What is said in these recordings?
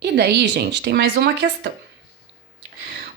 E daí, gente, tem mais uma questão.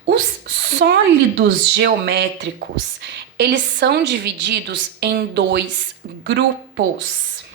Os sólidos geométricos, eles são divididos em dois grupos.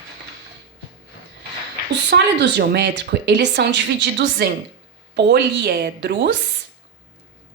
Os sólidos geométricos, eles são divididos em poliedros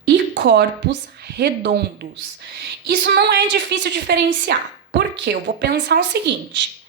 e corpos redondos. Isso não é difícil diferenciar, porque eu vou pensar o seguinte: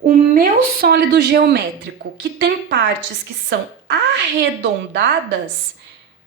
o meu sólido geométrico, que tem partes que são arredondadas,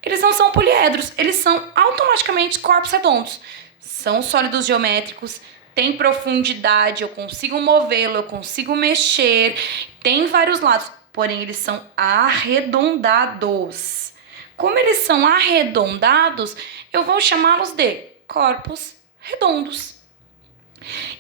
eles não são poliedros, eles são automaticamente corpos redondos. São sólidos geométricos, tem profundidade, eu consigo movê-lo, eu consigo mexer, tem vários lados, porém eles são arredondados. Como eles são arredondados, eu vou chamá-los de corpos redondos.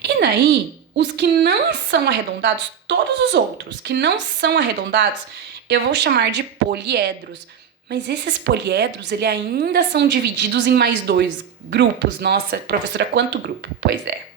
E daí, os que não são arredondados, todos os outros que não são arredondados, eu vou chamar de poliedros. Mas esses poliedros, eles ainda são divididos em mais dois grupos. Nossa, professora, quanto grupo? Pois é.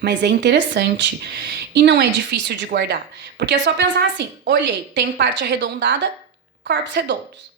Mas é interessante e não é difícil de guardar. Porque é só pensar assim, olhei, tem parte arredondada, corpos redondos.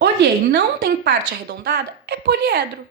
Olhei, não tem parte arredondada, é poliedro.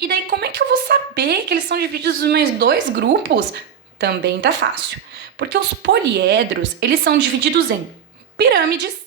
E daí, como é que eu vou saber que eles são divididos em mais dois grupos? Também tá fácil. Porque os poliedros, eles são divididos em pirâmides.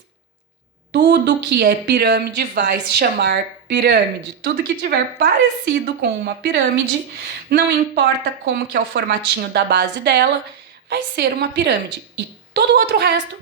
Tudo que é pirâmide vai se chamar pirâmide. Tudo que tiver parecido com uma pirâmide, não importa como que é o formatinho da base dela, vai ser uma pirâmide. E todo o outro resto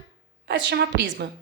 vai se chamar prisma.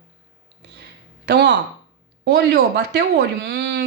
Então, ó, olhou, bateu o olho,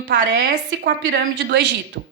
parece com a pirâmide do Egito.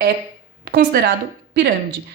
É considerado pirâmide.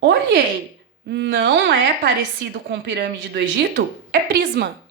Olhei, não é parecido com a pirâmide do Egito, é prisma.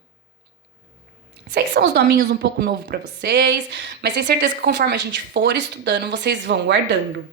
Sei que são os nominhos um pouco novos para vocês, mas tenho certeza que conforme a gente for estudando, vocês vão guardando.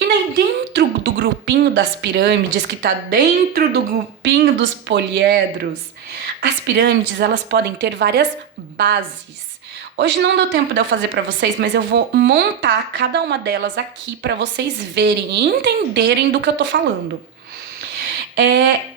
E daí dentro do grupinho das pirâmides, que tá dentro do grupinho dos poliedros, as pirâmides, elas podem ter várias bases. Hoje não deu tempo de eu fazer para vocês, mas eu vou montar cada uma delas aqui para vocês verem e entenderem do que eu tô falando.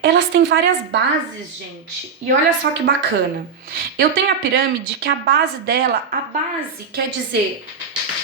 Elas têm várias bases, gente. E olha só que bacana. Eu tenho a pirâmide que a base dela, a base quer dizer...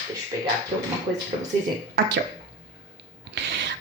Deixa eu pegar aqui alguma coisa pra vocês verem. Aqui, ó.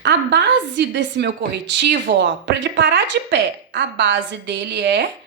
A base desse meu corretivo, ó, pra ele parar de pé, a base dele é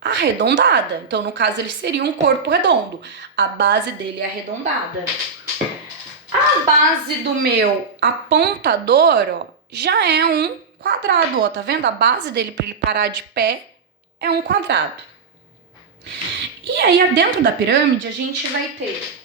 arredondada. Então, no caso, ele seria um corpo redondo. A base dele é arredondada. A base do meu apontador, ó, já é um quadrado, ó, tá vendo? A base dele para ele parar de pé é um quadrado. E aí, dentro da pirâmide, a gente vai ter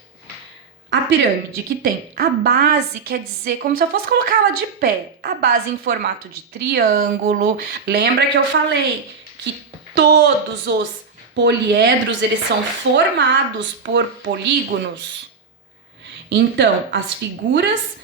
a pirâmide que tem a base, quer dizer, como se eu fosse colocar ela de pé, a base em formato de triângulo. Lembra que eu falei que todos os poliedros, eles são formados por polígonos? Então, as figuras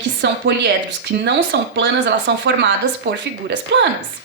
que são poliedros, que não são planas, elas são formadas por figuras planas.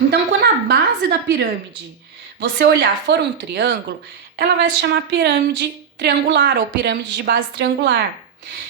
Então, quando a base da pirâmide, você olhar, for um triângulo, ela vai se chamar pirâmide triangular ou pirâmide de base triangular.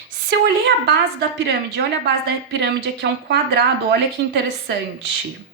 Se eu olhei a base da pirâmide, olha a base da pirâmide aqui é um quadrado, olha que interessante.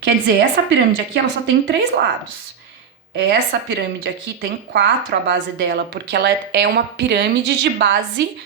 Quer dizer, essa pirâmide aqui, ela só tem 3 lados. Essa pirâmide aqui tem 4 a base dela, porque ela é uma pirâmide de base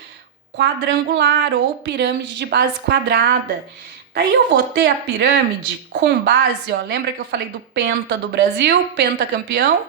quadrangular ou pirâmide de base quadrada. Daí eu vou ter a pirâmide com base, ó, lembra que eu falei do penta do Brasil, pentacampeão?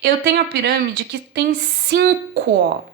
Eu tenho a pirâmide que tem 5, ó.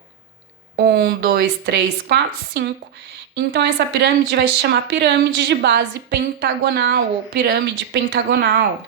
1, 2, 3, 4, 5. Então essa pirâmide vai se chamar pirâmide de base pentagonal ou pirâmide pentagonal.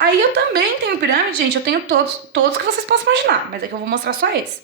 Aí eu também tenho pirâmide, gente, eu tenho todos que vocês possam imaginar, mas é que eu vou mostrar só esse.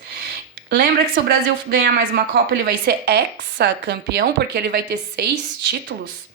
Lembra que se o Brasil ganhar mais uma Copa, ele vai ser hexacampeão, porque ele vai ter 6 títulos?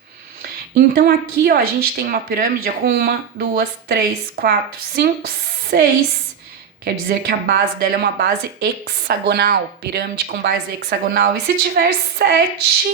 Então aqui, ó, a gente tem uma pirâmide com 1, 2, 3, 4, 5, 6. Quer dizer que a base dela é uma base hexagonal, pirâmide com base hexagonal. E se tiver 7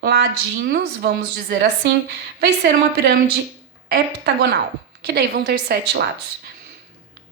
ladinhos, vamos dizer assim, vai ser uma pirâmide heptagonal, que daí vão ter 7 lados.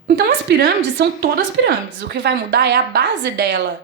Então as pirâmides são todas pirâmides, o que vai mudar é a base dela,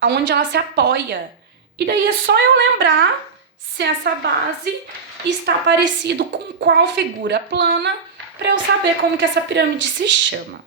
aonde ela se apoia. E daí é só eu lembrar se essa base está parecido com qual figura plana para eu saber como que essa pirâmide se chama.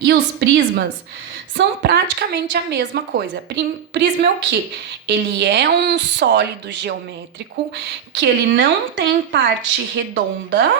E os prismas são praticamente a mesma coisa. Prisma é o quê? Ele é um sólido geométrico que ele não tem parte redonda,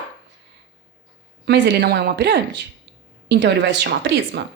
mas ele não é uma pirâmide. Então ele vai se chamar prisma.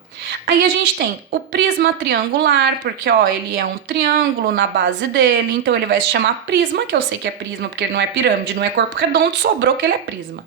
Aí a gente tem o prisma triangular, porque ó, ele é um triângulo na base dele, então ele vai se chamar prisma, que eu sei que é prisma porque ele não é pirâmide, não é corpo redondo, sobrou que ele é prisma.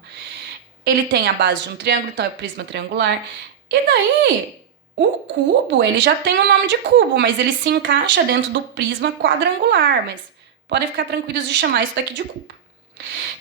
Ele tem a base de um triângulo, então é prisma triangular. E daí, o cubo, ele já tem o nome de cubo, mas ele se encaixa dentro do prisma quadrangular, mas podem ficar tranquilos de chamar isso daqui de cubo.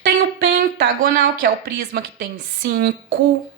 Tem o pentagonal, que é o prisma que tem 5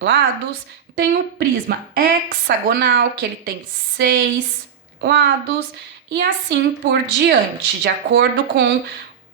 lados. Tem o prisma hexagonal, que ele tem 6 lados. E assim por diante, de acordo com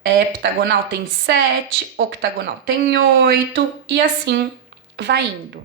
heptagonal tem 7, octagonal tem 8 e assim vai indo.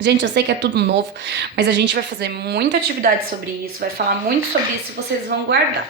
Gente, eu sei que é tudo novo, mas a gente vai fazer muita atividade sobre isso, vai falar muito sobre isso e vocês vão guardar.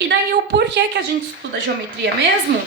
E daí o porquê que a gente estuda geometria mesmo?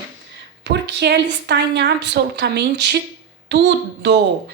Porque ela está em absolutamente tudo.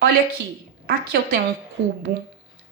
Olha aqui, aqui eu tenho um cubo,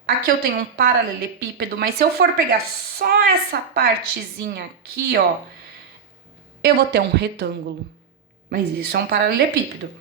aqui eu tenho um paralelepípedo, mas se eu for pegar só essa partezinha aqui, ó, eu vou ter um retângulo. Mas isso é um paralelepípedo.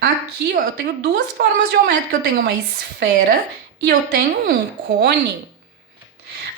Aqui, ó, eu tenho duas formas geométricas. Eu tenho uma esfera e eu tenho um cone.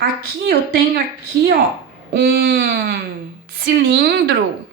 Aqui eu tenho aqui, ó, um cilindro.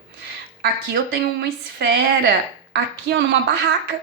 Aqui eu tenho uma esfera. Aqui, ó, numa barraca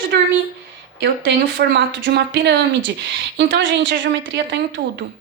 de dormir. Eu tenho o formato de uma pirâmide. Então, gente, a geometria tá em tudo.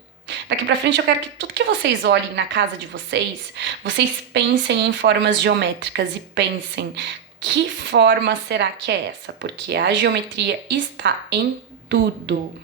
Daqui pra frente eu quero que tudo que vocês olhem na casa de vocês, vocês pensem em formas geométricas e pensem que forma será que é essa? Porque a geometria está em tudo.